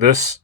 This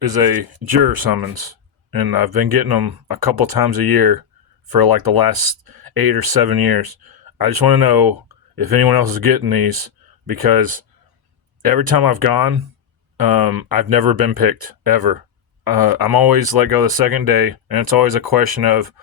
is a juror summons, and I've been getting them a couple times a year for like the last 8 or 7 years. I just want to know if anyone else is getting these because every time I've gone, I've never been picked ever. I'm always let go the second day, and it's always a question of,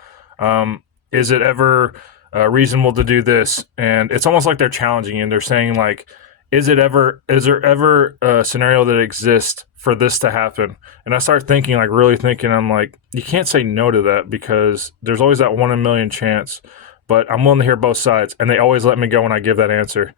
is it ever reasonable to do this? And it's almost like they're challenging you, and they're saying like, is there ever a scenario that exists for this to happen? And I start thinking, like really thinking, I'm like, you can't say no to that because there's always that 1 in a million chance. But I'm willing to hear both sides, and they always let me go when I give that answer.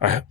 I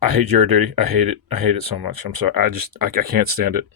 I hate jury duty. I hate it. I hate it so much. I'm sorry. I can't stand it.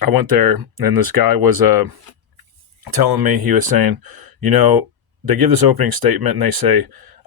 I went there, and this guy was telling me, he was saying, you know, they give this opening statement and they say,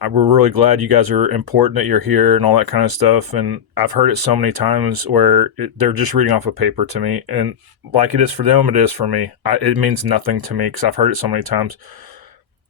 we're really glad you guys are important that you're here and all that kind of stuff. And I've heard it so many times where they're just reading off a paper to me. And like it is for them, it is for me. It means nothing to me because I've heard it so many times.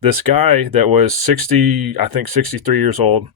This guy that was 60, I think 63 years old,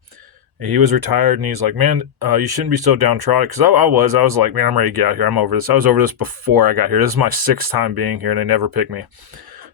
he was retired, and he's like, man, you shouldn't be so downtrodden. Because I was like, man, I'm ready to get out here. I'm over this. I was over this before I got here. This is my sixth time being here, and they never picked me.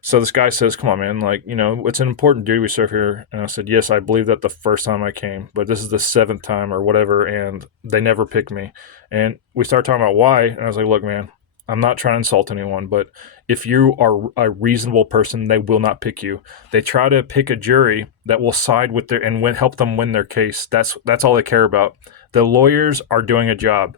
So this guy says, come on, man, like, you know, it's an important duty we serve here. And I said, yes, I believe that the first time I came, but this is the seventh time or whatever, and they never picked me. And we started talking about why, and I was like, look, man, I'm not trying to insult anyone, but if you are a reasonable person, they will not pick you. They try to pick a jury that will side with their and help them win their case. That's all they care about. The lawyers are doing a job.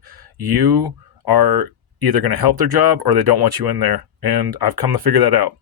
You are either going to help their job or they don't want you in there. And I've come to figure that out.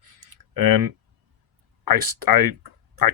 And I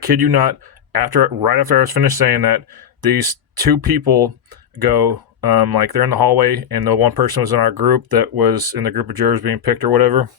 kid you not, right after I was finished saying that, these two people go, like they're in the hallway, and the one person was in our group that was in the group of jurors being picked or whatever.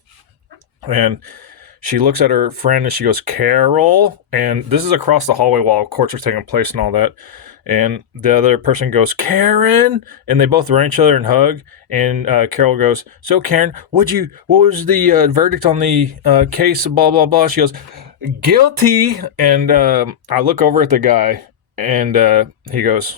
And she looks at her friend and she goes, Carol. And this is across the hallway while courts are taking place and all that. And the other person goes, Karen. And they both run each other and hug. And Carol goes, so Karen, what was the verdict on the case of blah, blah, blah? She goes, guilty. And I look over at the guy, and he goes,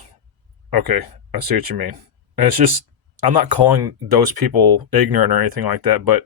okay, I see what you mean. And it's just, I'm not calling those people ignorant or anything like that, but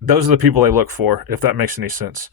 those are the people they look for, if that makes any sense.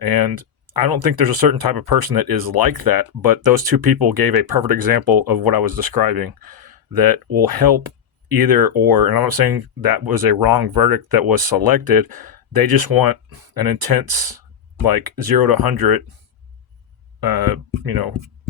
And I don't think there's a certain type of person that is like that, but those two people gave a perfect example of what I was describing that will help either or. And I'm not saying that was a wrong verdict that was selected. They just want an intense, like 0 to 100,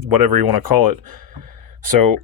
whatever you want to call it. So,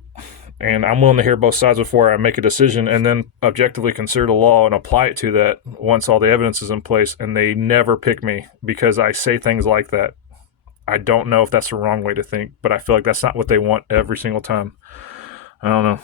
and I'm willing to hear both sides before I make a decision, and then objectively consider the law and apply it to that once all the evidence is in place. And they never pick me because I say things like that. I don't know if that's the wrong way to think, but I feel like that's not what they want every single time. I don't know.